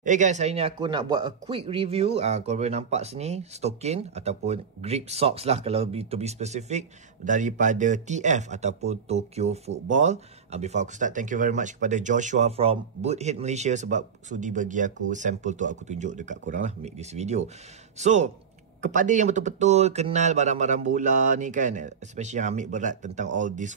Hey guys, hari ni aku nak buat a quick review. Korang boleh nampak sini stokin ataupun grip socks lah kalau to be specific, daripada TF ataupun Tokyo Football. Before aku start, thank you very much kepada Joshua from Boothead Malaysia sebab sudi bagi aku sampel tu aku tunjuk dekat korang lah, make this video. So, kepada yang betul-betul kenal barang-barang bola ni kan, especially yang ambil berat tentang all this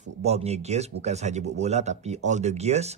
football punya gears, bukan sahaja bola tapi all the gears,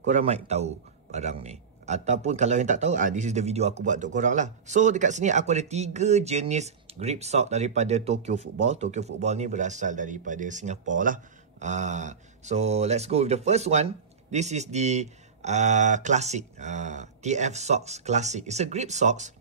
korang might tahu barang ni. Ataupun kalau yang tak tahu, this is the video aku buat untuk korang lah. So dekat sini aku ada 3 jenis grip sock daripada Tokyo Football. Tokyo Football ni berasal daripada Singapore lah. So let's go with the first one. This is the classic TF socks classic. It's a grip socks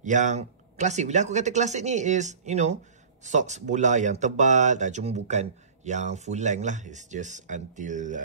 yang klasik. Bila aku kata klasik ni is, you know, socks bola yang tebal, cuma bukan yang full length lah. It's just until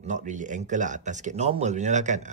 not really ankle lah, atas sikit, normal punya lah kan.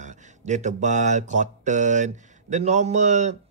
Dia tebal, cotton, the normal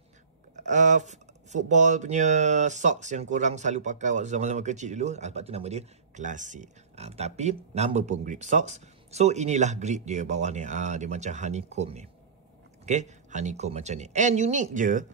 football punya socks yang korang selalu pakai waktu zaman-zaman kecil dulu. Sebab tu nama dia klasik. Tapi nama pun grip socks. So inilah grip dia bawah ni. Dia macam honeycomb ni. Okay, honeycomb macam ni. And unik je,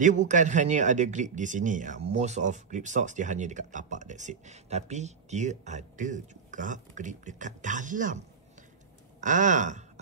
dia bukan hanya ada grip di sini. Most of grip socks dia hanya dekat tapak, that's it. Tapi dia ada juga grip dekat dalam.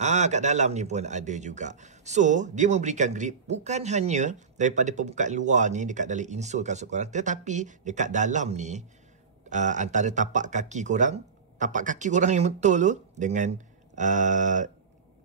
Kat dalam ni pun ada juga. So, dia memberikan grip bukan hanya daripada permukaan luar ni dekat dalam insole kasut korang, tetapi dekat dalam ni antara tapak kaki korang yang betul tu dengan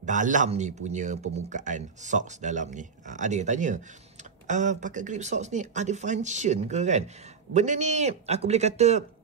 dalam ni punya permukaan socks dalam ni. Ada yang tanya, pakai grip socks ni ada function ke kan? Benda ni aku boleh kata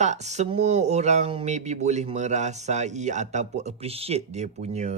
tak semua orang maybe boleh merasai ataupun appreciate dia punya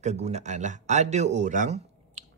kegunaan lah. Ada orang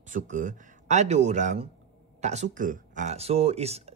suka, ada orang tak suka. So it's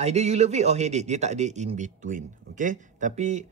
either you love it or hate it. Dia tak ada in between. Okay? Tapi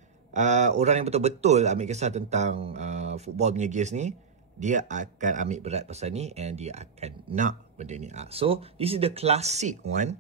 orang yang betul-betul ambil kisah tentang football punya gears ni, dia akan ambil berat pasal ni and dia akan nak benda ni. So this is the classic one.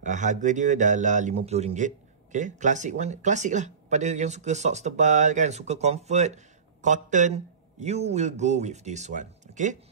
Harga dia dalam RM50. Okay, classic one, classic lah. Pada yang suka socks tebal kan, suka comfort, cotton, you will go with this one. Okay,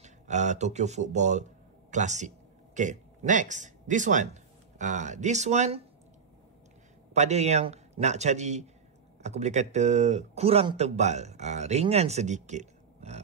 Tokyo Football Classic. Okay, next, this one. This one, pada yang nak cari, aku boleh kata kurang tebal, ringan sedikit.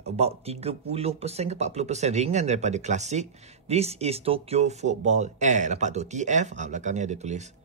About 30% ke 40% ringan daripada klasik. This is Tokyo Football Air. Nampak tu TF, belakang ni ada tulis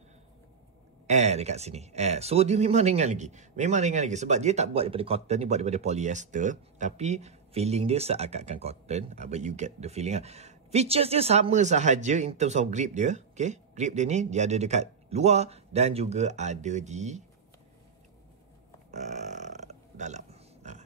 Air dekat sini. Air. So dia memang ringan lagi. Memang ringan lagi sebab dia tak buat daripada cotton, dia buat daripada polyester, tapi feeling dia seakan-akan cotton, but you get the feeling lah. Features dia sama sahaja in terms of grip dia. Okay, grip dia ni dia ada dekat luar dan juga ada di dalam.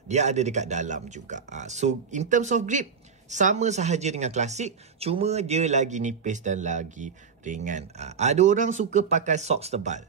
Dia ada dekat dalam juga. So in terms of grip, sama sahaja dengan klasik, cuma dia lagi nipis dan lagi ringan. Ada orang suka pakai socks tebal.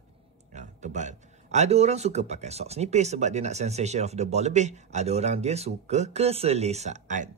Tebal. Ada orang suka pakai socks nipis sebab dia nak sensation of the ball lebih. Ada orang dia suka keselesaan.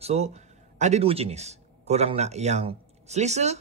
So ada 2 jenis. Korang nak yang selesa,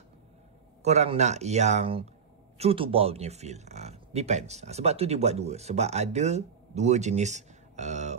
korang nak yang true to ball punya feel. Depends. Sebab tu dia buat 2. Sebab ada 2 jenis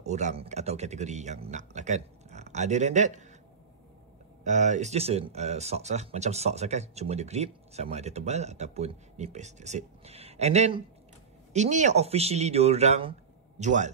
orang atau kategori yang nak lah kan. Other than that, it's just socks lah. Macam socks lah kan. Cuma dia grip, sama ada tebal ataupun nipis. That's it. And then, ini yang officially diorang jual.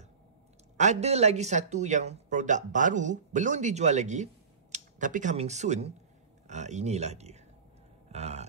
Ada lagi satu yang produk baru, belum dijual lagi, tapi coming soon. Inilah dia.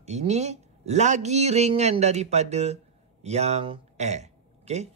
Ini lagi ringan daripada yang Air. Okay.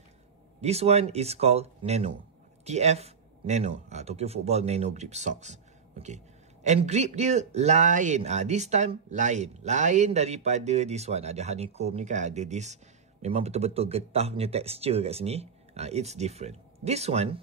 This one is called Nano. TF Nano. Tokyo Football Nano Grip Socks. Okay. And grip dia lain. This time lain. Lain daripada this one. Ada honeycomb ni kan. Ada this. Memang betul-betul getah punya texture kat sini. It's different. This one,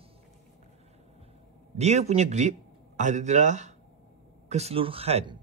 dia punya grip adalah keseluruhan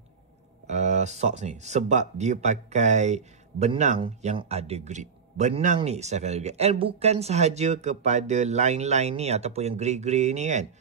socks ni. Sebab dia pakai benang yang ada grip. Benang ni saya akan grip. And bukan sahaja kepada line-line ni ataupun yang grey-grey ni kan.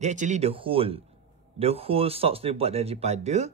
Dia actually the whole socks dia buat daripada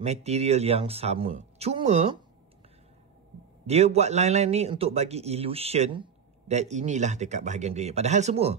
material yang sama. Cuma dia buat line-line ni untuk bagi illusion dan inilah dekat bahagian grey. Padahal semua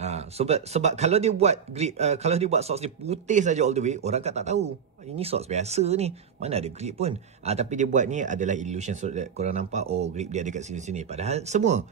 Sebab kalau dia buat grip, kalau dia buat socks dia putih saja all the way, orang kan tak tahu. Ini socks biasa ni, mana ada grip pun. Tapi dia buat ni adalah illusion so that korang nampak grip dia ada kat sini-sini. Padahal semua.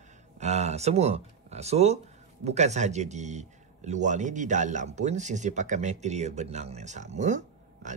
So bukan sahaja di luar ni, di dalam pun since dia pakai material benang yang sama,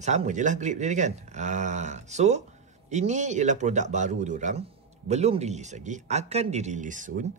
sama je lah grip dia kan. So ini ialah produk baru diorang, belum rilis lagi, akan dirilis soon,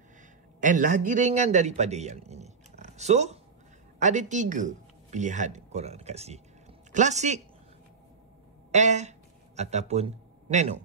and lagi ringan daripada yang ini. So ada 3 pilihan korang dekat sini: Classic, Air ataupun Nano.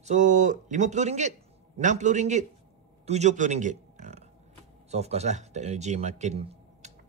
So RM50, RM60, RM70. So of course lah, teknologi makin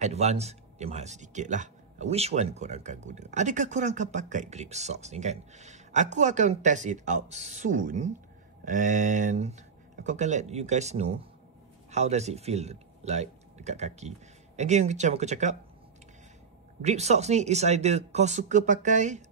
advance, dia mahal sedikit lah. Which one korang akan guna? Adakah korang akan pakai grip socks ni kan? Aku akan test it out soon, and aku akan let you guys know how does it feel like dekat kaki. Again, macam aku cakap, grip socks ni is either kau suka pakai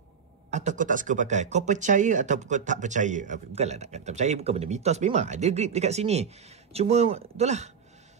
atau kau tak suka pakai. Kau percaya atau kau tak percaya. Bukanlah tak percaya, bukan benda mitos. Memang ada grip dekat sini. Cuma itulah,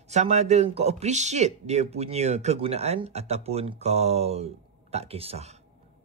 sama ada kau appreciate dia punya kegunaan ataupun kau tak kisah.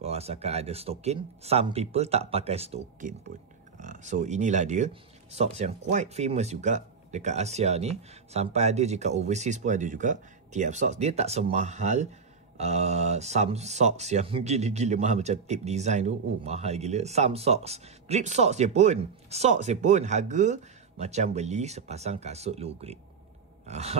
Kau asalkan ada stokin. Some people tak pakai stokin pun. So inilah dia socks yang quite famous juga dekat Asia ni. Sampai ada jika overseas pun ada juga. TF Socks dia tak semahal some socks yang gila-gila mahal macam tip design tu. Mahal gila. Some socks, grip socks dia pun harga macam beli sepasang kasut low grip.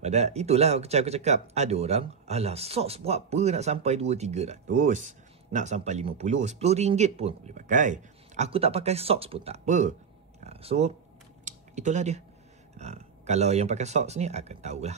Padahal itulah aku cakap, ada orang, alah socks buat apa nak sampai 2-300, nak sampai 50, RM10 pun boleh pakai. Aku tak pakai socks pun tak apa. So itulah dia. Kalau yang pakai socks ni akan tahulah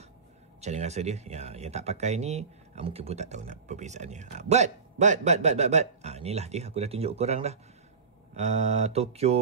macam mana rasa dia. Yang tak pakai ni mungkin pun tak tahu nak perbezaannya. But inilah dia, aku dah tunjuk korang dah Tokyo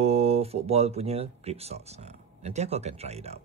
Football punya grip socks. Nanti aku akan try it out.